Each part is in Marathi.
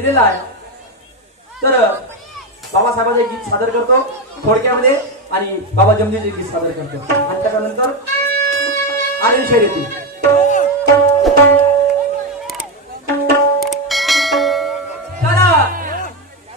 दिलेला आहे. तर बाबासाहेबांचे गीत सादर करतो थोडक्यामध्ये आणि बाबा जमजीचे गीत सादर करतो आणि त्याच्यानंतर आर्यन शेर येतील.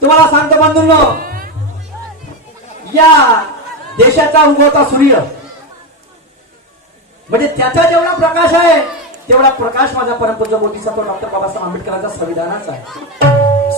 तुम्हाला सांगतो बंधूंनो, या देशाचा उगवता सूर्य म्हणजे त्याचा जेवढा प्रकाश आहे तेवढा प्रकाश माझा परमपूज्य बोधिसत्व डॉक्टर बाबासाहेब आंबेडकरांचा संविधानाचा आहे.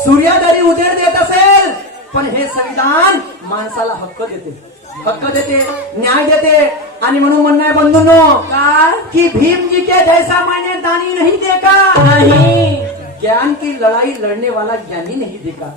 सूर्य जरी उजेड देत असेल पण हे संविधान माणसाला हक्क देते, न्याय देते. आणि म्हणून म्हणणं आहे बंधूंनो काय कि भीम जी के जैसा मैंने दानी नहीं देखा, नहीं ज्ञान की लड़ाई लड़ने वाला ज्ञानी नहीं देखा.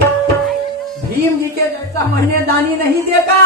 भीम जी के जैसा मैंने दानी नहीं देखा,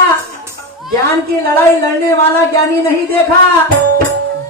ज्ञान की लड़ाई लड़ने वाला ज्ञानी नहीं देखा.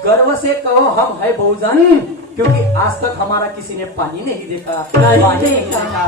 गर्व से कहो हम है बहुजन, क्योंकि आज तक हमारा किसी ने पानी नहीं देखा, पानी नहीं देखा.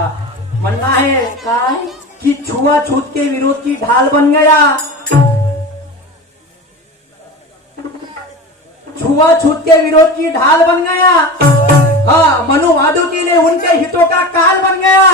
म्हणना है काय कि छुआछूत के विरोध की ढाल बन गया, छुआछूत के विरोध की ढाल बन गया. हाँ, मनुवादों के लिए उनके हितों का काल बन गया.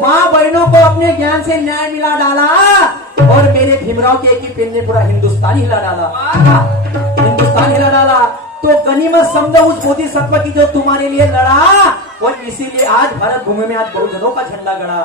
माँ बहनों को अपने ज्ञान से न्याय मिला डाला और मेरे भीमराव के एक ही पेन ने पूरा हिंदुस्तान हिला डाला, हिंदुस्तान हिला डाला. तो गनीमत समझो उस बोधिसत्व की जो तुम्हारे लिए लड़ा, और इसीलिए आज भारत भूमि में आज बहुजनों का झंडा गड़ा.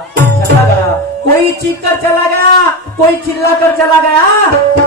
कोई चीख कर चला गया, कोई चिल्ला कर चला गया,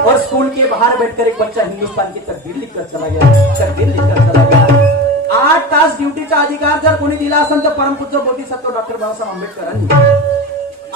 और स्कूल के बाहर बैठकर एक बच्चा हिंदुस्तान की तकदीर लिखकर चला गया. 8 तास ड्युटीचा अधिकार जर कोणी दिला असेल तर परमपूज्य बोधिसत्व डॉक्टर बाबासाहेब आंबेडकरांनी.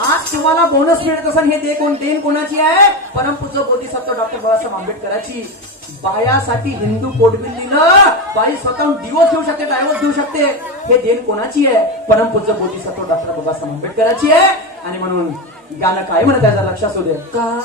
आज तुम्हाला बोनस मिळत असेल, हे देण कोणाची आहे? परमपूज्य बोधिसत्व डॉक्टर बाबासाहेब आंबेडकरांची. बायासाठी हिंदू कोड बिल दिलं, बाई स्वतः डिवोर्स घेऊ शकते, डायव्होर्स देऊ शकते. हे देण कोणाची आहे? परमपूज्य बोधिसत्व डॉक्टर बाबासाहेब आंबेडकरांची आहे. आणि म्हणून गाणं काय म्हणत त्याचा लक्षात असू दे का.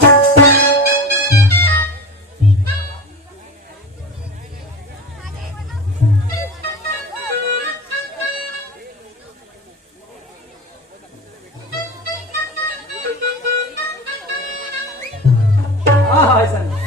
हा ऐसा नाही.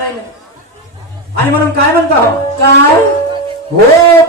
नाही. आणि म्हणून काय म्हणता काय हो,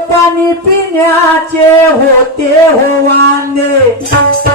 पाणी पिण्याचे होते हो वांदे.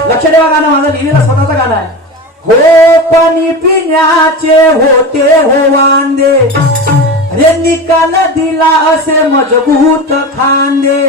लक्ष देवा, गाणं माझं लिहिलेलं स्वतःचं गाणं आहे. हो, पाणी पिण्याचे होते हो वांदे, रे निकाल दिला असे मजबूत खांदे.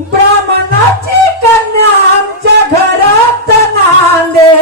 ब्राह्मणाची कन्या आमच्या घरात नांदे.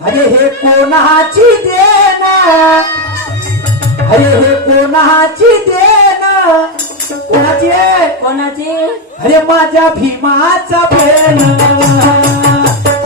अरे हे कोणाची देण, अरे हे कोणाची देण, कोणाची आहे? कोणाची? अरे माझ्या भीमाचा पेन.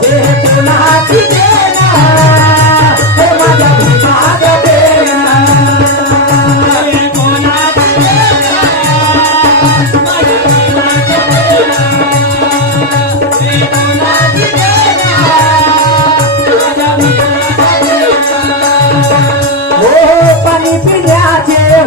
हे कोणाची देण, हे माझ्या भीमाचा पेन.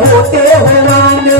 होते हो वांदे,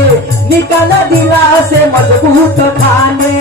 निकाल दिला से मजबूत खाने.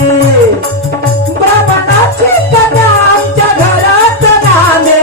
ब्राह्मणाची कन्या आमच्या घरात नांदे.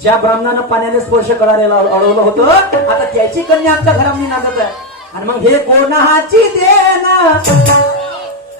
ज्या ब्राह्मणानं पाण्याने स्पर्श करायला अडवलं होतं, आता त्याची कन्या आमच्या घरामध्ये नांदत आहे. आणि मग हे कोणाची देण,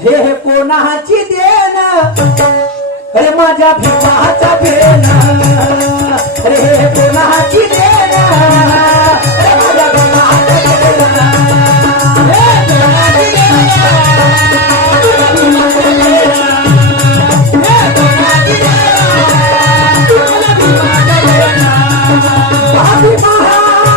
हे कोणाची देण, अरे माझ्या भीमाचा पेन. अरे हे कोणाची देण, अरे माझ्या भीमाचा पेन.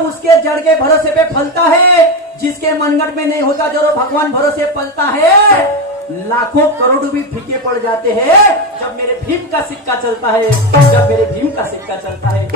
उसके जड़ के भरोसे पे फलता है, जिसके मनगट में नहीं होता जो भगवान भरोसे पलता है। लाखों करोड़ भी फीके पड़ जाते हैं जब मेरे भीम का सिक्का चलता है, जब मेरे भीम का सिक्का चलता है।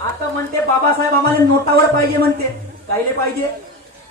आता म्हणते बाबासाहेब आम्हाला नोटावर पाहिजे, म्हणते कायले पाहिजे?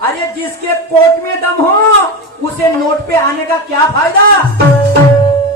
अरे जिसके कोट में दम हो उसे नोट पे आने का क्या फायदा?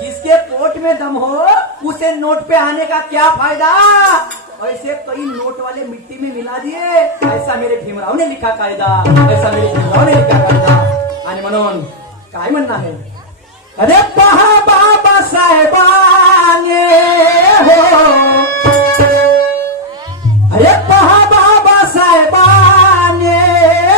जिसके कोट में दम हो उसे नोट पे आने का क्या फायदा? ऐसे कई नोट वाले मिट्टी में मिला दिए, ऐसा मेरे भीमराव ने लिखा कायदा, ऐसा मेरे भीमराव ने लिखा कायदा। आणि म्हणून काय म्हणणं आहे? अरे पहा बाबासाहेबांनी हो, अरे पहा बाबासाहेबांनी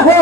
हो,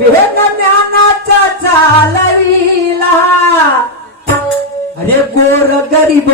वेद ज्ञानाचा चालविला। अरे गोर गरीब,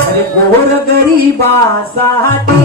अरे गोर गरीबासाठी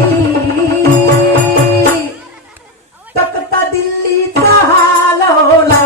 तख्ता दिल्लीचा हालवला।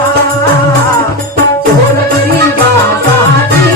गोर गरीबासाठी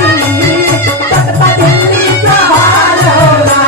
तख्ता दिल्लीचा हालवला।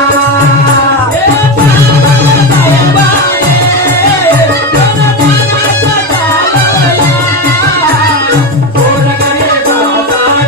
गोर गरीबासाठी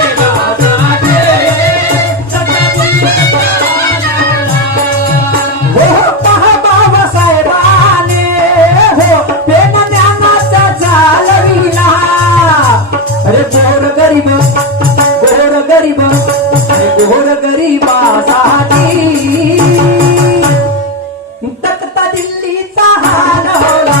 तख्ता दिल्लीचा हालवला।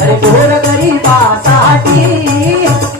अरे गोर गरीबासाठी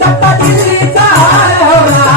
तख्ता दिल्लीचा हालवला।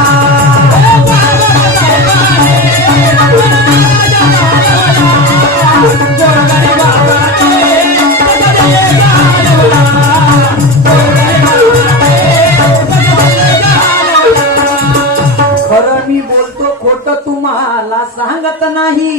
खरं मी बोलतो खोटं तुम्हाला सांगत नाही,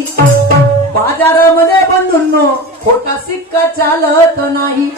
बाजारामध्ये बंधूंनो खोटा सिक्का चालत नाही।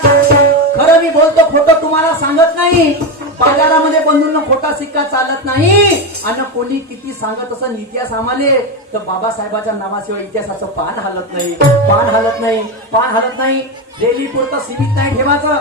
खरं मी बोलतो खोटं तुम्हाला सांगत नाही, बाजारामध्ये बंधूंनो खोटा सिक्का चालत नाही। आणि कोणी किती सांगत असं इतिहास आम्हाले तर बाबासाहेबाच्या नावाशिवाय इतिहासाचं पान हलत नाही, पान हलत नाही, पान हलत नाही। डेली पुरतं सीमित नाही ठेवायचं,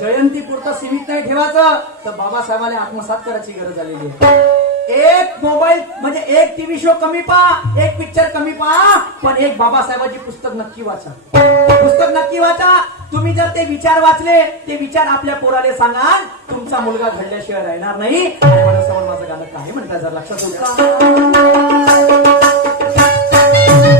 जयंती पुरतं सीमित नाही ठेवायचं, तर बाबासाहेबांना आत्मसात करायची गरज आलेली आहे। एक मोबाईल म्हणजे एक टीव्ही शो कमी पहा, एक पिक्चर कमी पहा, पण एक बाबासाहेबांची पुस्तक नक्की वाचा, पुस्तक नक्की वाचा। तुम्ही जर ते विचार वाचले, ते विचार आपल्या पोराले सांगा, तुमचा मुलगा घडल्याशिवाय राहणार नाही। आणि समोर माझं गाणं काय म्हणतात जर लक्षात ठेवा।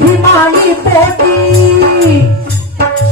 भीमाई पोटी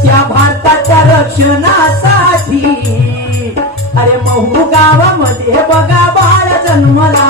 त्या भारताच्या रक्षणासाठी, अरे महू गावामध्ये बघा बाळ जन्मला,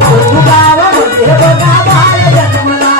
महू गावामध्ये बघा बाळ जन्मला,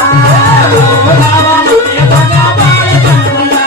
महू गावामध्ये बघा बाळ जन्मला,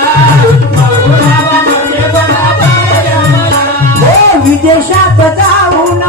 महू गावामध्ये बघा बाळ जन्मला। हो विदेशात जाऊन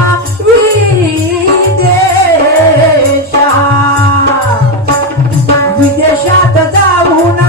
विदेशात जाऊन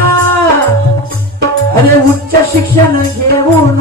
अरे उच्च शिक्षण घेऊन,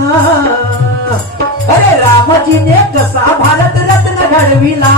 अरे रामजीने कसा भारत रत्न घडविला,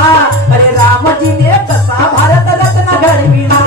अरे रामजीने कसा भारत रत्न घडविला,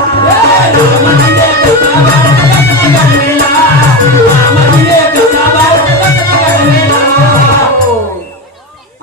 रामजीने कसा भारत रत्न घडविला, रामजीने कसा भारत रत्न घडविला।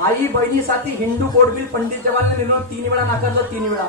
आई बहिणीसाठी हिंदू कोड बिल पंडित जवाहरलाल नेहरू 3 वेळा नाकारलं, 3 वेळा।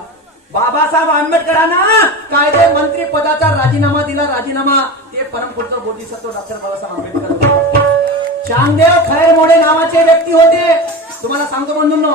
बाबासाहेब आंबेडकरांना कायदे मंत्री पदाचा राजीनामा दिला, राजीनामा। ते परमपूज्य बोधिसत्व डॉक्टर बाबासाहेब आंबेडकर चांगदेव खैरमोडे नावाचे व्यक्ती होते। तुम्हाला सांगतो बंधूंनो,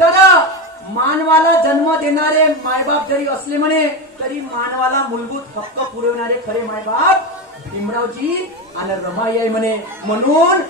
तर मानवाला जन्म देणारे मायबाप जरी असले म्हणे, तरी मानवाला मूलभूत हक्क पुरवणारे खरे मायबाप भीमरावजी आणि रमाई म्हणे। म्हणून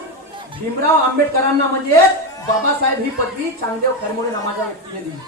भीमराव आंबेडकरांना म्हणजे बाबासाहेब ही पदवी चांगदेव खैरमोडे नावाच्या व्यक्तीने दिली।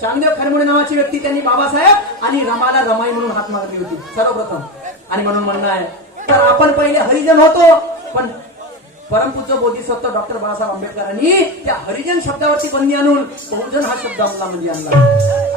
चांगदेव खैरमोडे नावाची व्यक्ती त्यांनी बाबासाहेब आणि रमाला रमाई म्हणून हात मारली होती सर्वप्रथम। आणि म्हणून म्हणणं आहे, तर आपण पहिले हरिजन होतो, पण परमपूज्य बोधिसत्व डॉक्टर बाळासाहेब आंबेडकरांनी त्या हरिजन शब्दावरती बंदी आणून बहुजन हा शब्द अंमलामध्ये आणला.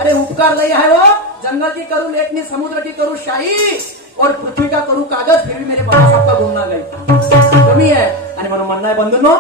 अरे उपकार लई आहे हो. जंगल की करू लेखनी, समुद्र की करू शाही, और पृथ्वी का करू कागज, फिर भी मेरे बाबा साहब का गुण ना गई कमी आहे. आणि म्हणून म्हणणं आहे बंधूंनो,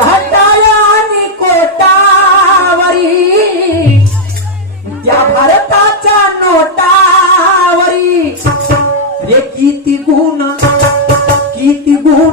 हटायानी कोटावरी त्या भारताच्या नोटावरी रे किती गुण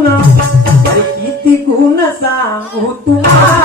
अरे किती गुण सांगू तुम्हाला,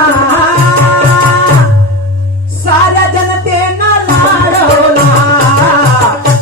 साऱ्या जनतेनं लाडवला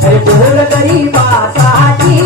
अरे गोर गरीबासाठी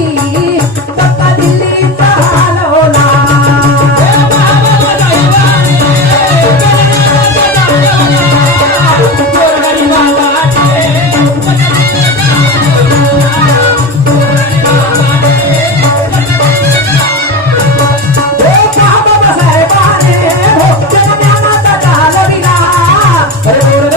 तक्का दिल्लीचा हलवला.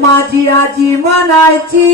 माझी आजी म्हणायची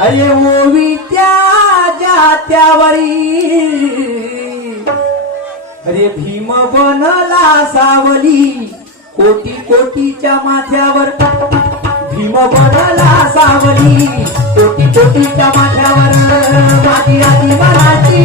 अरे ओवी त्या जात्यावरी अरे भीम बनला सावली कोटी कोटीच्या माथ्यावर, भीम बनला सावली कोटी कोटीच्या माथ्यावर. माझी आजी म्हणायची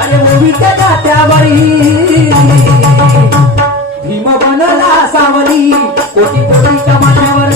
अरे ओवी त्या जात्यावरी भीम बनला सावली कोटी कोटीच्या माथ्यावर,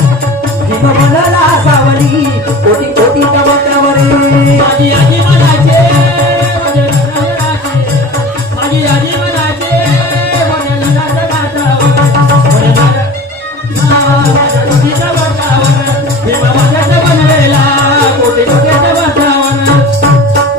भीम बनला सावली कोटी कोटीच्या माथ्यावर. माझी आजी म्हणायचे माझी आजी म्हणायचे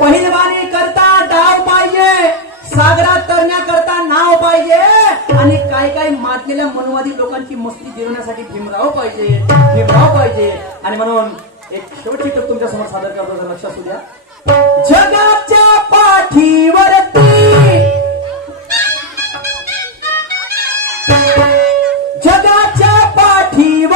पहिलवानी करता डाव पाहिजे, सागरात तरण्याकरता नाव पाहिजे, आणि काही माजलेल्या मनवादी लोकांची मस्ती जिरवण्यासाठी भीमराव पाहिजे. आणि म्हणून एक शेवटची टिप तुमच्या समोर सादर करतो, जर लक्षात असू द्या. जगाच्या पाठीवरती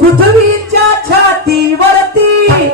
पृथ्वीच्या छातीवरती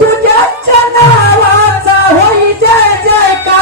तुझ्याच नावाचा होई जय जयकार.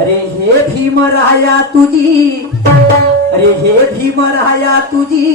अरे हे भीमराया तुझी, अरे हे भीमराया तुझी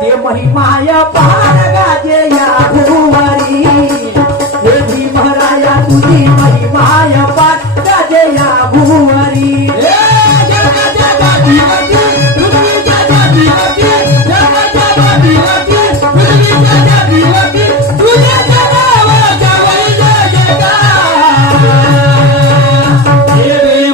ते महिमाया पार गाजे या भुवरी. हे भीमराया तुझी महिमाया पार गाजे या भुवरी.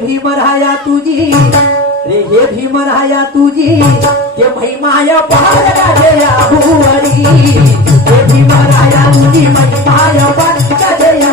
भीमराया तुझी, रे हे भीमराया तुझी ते महिमाया पार गाजे या भुवरी. हे भीमराया तुझी महिमाया पार गाजे या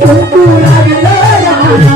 कुंकू लाविल रमान.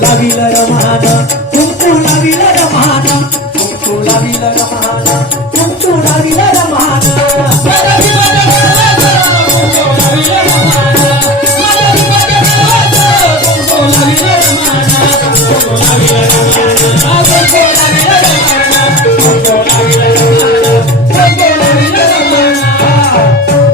लाविल रमान कुंकू लाविल रमान कुंकू लाविल रमान कुंकू लाविल रमान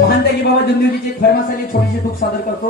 महानताई बाबा जुंदेवजीची एक फरमासाली छोटीशी दुःख सादर करतो.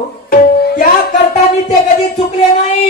त्या करताना ते कधी चुकले नाही,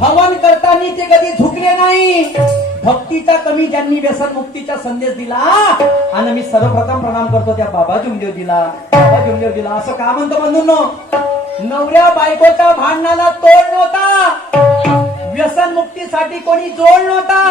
हवन करताना ते कधी झुकले नाही. भक्तीचा कमी ज्यांनी व्यसन मुक्तीचा संदेश दिला, आणि मी सर्वप्रथम प्रणाम करतो त्या बाबा जुमदेवजीला. बाबा जुमदेवजीला असं का म्हणतो बंधूंनो, नवऱ्या बायकोच्या भांडणाला तोड नव्हता, व्यसन मुक्तीसाठी कोणी जोड नव्हता.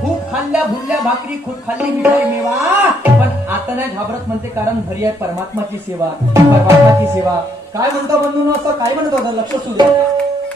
खूप खाल्ल्या भुरल्या भाकरी, खूप खाल्ली मिठाई मेवा, पण आता नाही घाबरत म्हणते, कारण घरी आहे परमात्माची सेवा. परमात्माची सेवा काय म्हणतो बंधूंनो, असं काय म्हणत होतं लक्ष सुरू.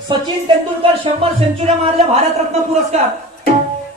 सचिन तेंडुलकर 100 सेंचुऱ्या मारल्या, भारतरत्न पुरस्कार.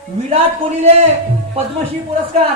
विराट कोहलीले पद्मश्री पुरस्कार.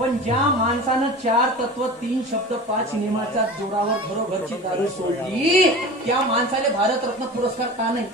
पण ज्या माणसानं 4 तत्व 3 शब्द 5 सिनेमाच्या जोरावर घरोघरची दारू सोडली, त्या माणसाले भारतरत्न पुरस्कार का नाही.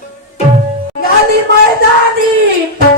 गाली मैदानी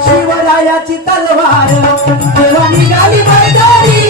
शिवरायाची तलवार, तेव्हा निघाली मैदानी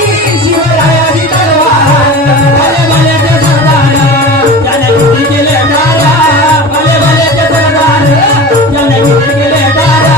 शिवरायाची तलवार. भले भले ते सरदार, त्याने किती केले दारा, भले भले ते सरदार, त्याने किती केले दारा.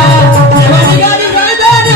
तेव्हा निघाली मैदानी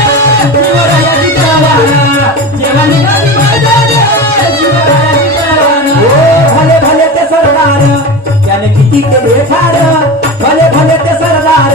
शिवरायाची तलवार, तेव्हा निघाली मैदानी शिवरायाची तलवार. ओ भले भले ते सरदार, त्याने किती केले ठार, भले भले ते सरदार,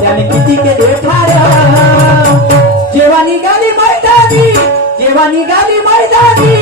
त्याने किती केले ठार. जेव्हा निघाली मैदानी, जेव्हा निघाली मैदानी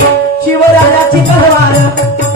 शिवरायाची तलवार,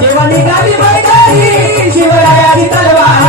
जेव्हा निघाली मैदानी शिवरायाची तलवार.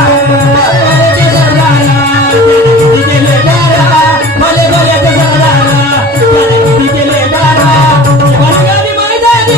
भले ते सरदार, त्याने किती केले ठार, भले भले ते सरदार, त्याने किती केले ठार. जेव्हा निघाली मैदानी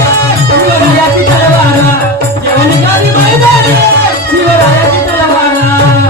शिवरायाची तलवार, जेव्हा निघाली मैदानी शिवरायाची तलवार.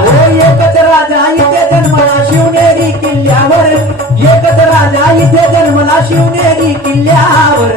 ओ एकच राजा इथे जन्मला शिवनेरी किल्ल्यावर, एकच राजा इथे जन्मला शिवनेरी किल्ल्यावर.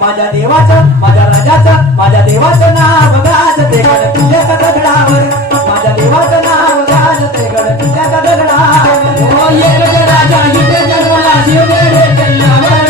माझ्या देवाचं, माझ्या राजाचं, माझ्या देवाचं नाव गाजते गड किल्ल्याच्या दगडावर, माझ्या देवाचं नाव गाजते गड किल्ल्याच्या दगडावर. ओ एकच राजा इथे जन्मला शिवनेरी किल्ल्यावर,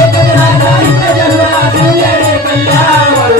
एकच राजा इथे जन्मला शिवनेरी किल्ल्यावर.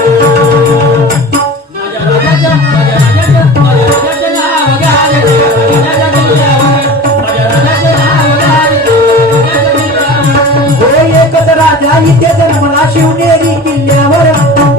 एकच राजा इथे जन्मला शिवनेरी किल्ल्यावर,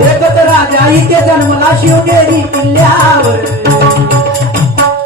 एकच राजा इथे जन्मला शिवनेरी किल्ल्यावर.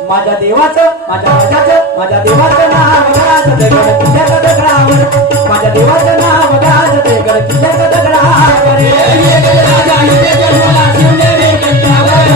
माझ्या देवाचं, माझ्या राजाचं, माझ्या देवाचं नाव गाजते गड किल्ल्याच्या दगडावर, माझ्या देवाचं नाव गाजते गड किल्ल्याच्या दगडावर. एकच राजा इथे जन्मला शिवनेरी किल्ल्यावर,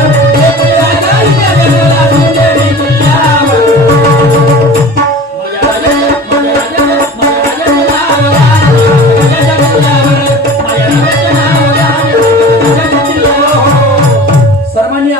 एकच राजा इथे जन्मला शिवनेरी किल्ल्यावर. सन्माननीय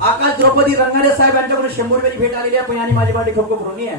आकाश द्रौपदी रंगारे साहेब यांच्याकडून 100 रुपयाची भेट आलेली आहे, पण आणि माझी पाठी खूप खूप ऋणी आहे.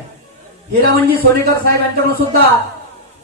हिरामंजी सोनेकर साहेब यांच्याकडून सुद्धा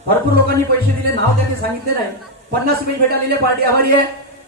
भरपूर लोकांनी पैसे दिले, नाव त्यांनी सांगितले नाही. 50 रुपयाची भेट आलेली आहे, पार्टी आभारी आहे.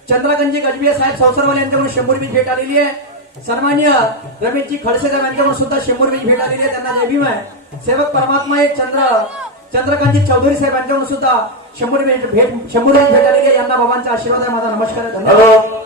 चंद्रकांतजी गजबिये साहेब सौसरवाले यांच्याकडून 100 रुपयाची भेट आलेली आहे. सन्मान्य रमेशजी खडसे साहेब यांच्याकडून सुद्धा 100 रुपयाची भेट आलेली आहे, त्यांना जय भीम आहे. सेवक परमात्मा एक चंद्रकांतजी चौधरी साहेब यांच्याकडून सुद्धा 100 रुपयाची भेट आलेली आहे. यांना बाबांचा आशीर्वाद आहे, माझा नमस्कार आहे, धन्यवाद.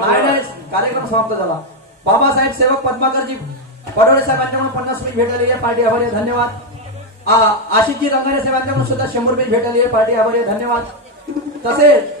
नाही, कार्यक्रम समाप्त झाला. बाबासाहेब सेवक पद्माकरजी पडोळे साहेब यांच्याकडून 50 रुपये भेट आलेली आहे, पार्टी आभारी आहे, धन्यवाद. आशिषजी रंगारे साहेब यांच्याकडून सुद्धा 100 रुपये भेट आलेली आहे, पार्टी आभारी आहे, धन्यवाद. तसेच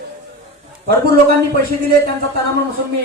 भरपूर लोकांनी पैसे दिले, त्यांचा तनामन नसून मी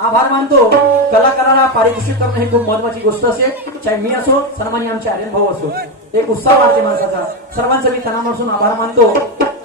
आभार मानतो. कलाकाराला पारितोषिक करणं ही खूप महत्वाची गोष्ट असते, चाहे मी असो, सन्माननीय आमचे आर्यन भाऊ असो. एक उत्साह वाढते माणसाचा. सर्वांचं मी तनामन नसून आभार मानतो,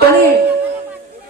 आणि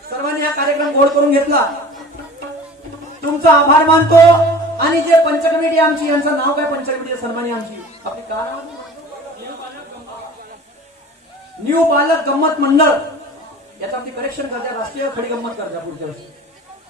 सर्वांनी हा कार्यक्रम गोड करून घेतला, तुमचा आभार मानतो. आणि जे पंचकमिटी आमची, यांचं नाव काय पंचकमिटी सन्माननीय आमची, आपली काय नाव, न्यू बालक गंमत मंडळ, याचा आपली करेक्शन करते, राष्ट्रीय खडी गंमत करते पुढच्या वर्षी.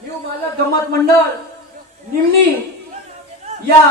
न्यू बालक गंमत मंडळ निमनी या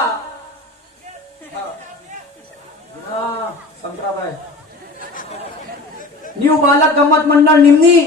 संक्रांत आहे. न्यू बालक गंमत मंडळ निमनी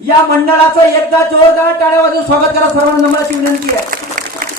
या मंडळाचं एकदा जोरदार टाळ्या वाजवून स्वागत करा, सर्वांना नम्राची विनंती आहे.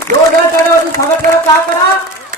जोरदार टाळ्यावाजून स्वागत करा. का करा?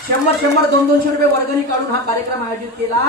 100 200 रुपये वर्गणी काढून हा कार्यक्रम आयोजित केला.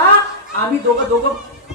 आम्ही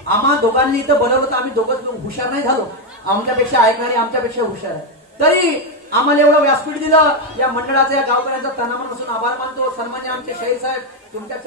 आम्हा दोघांनी इथं बोलवलं तर आम्ही दोघं हुशार नाही झालो. आमच्यापेक्षा ऐकणारी आमच्यापेक्षा हुशार आहे. तरी आम्हाला एवढं व्यासपीठ दिलं. या मंडळाचा या गावकऱ्यांचा तनामनापासून आभार मानतो. सन्मान्य आमचे शहीद साहेब तुमच्या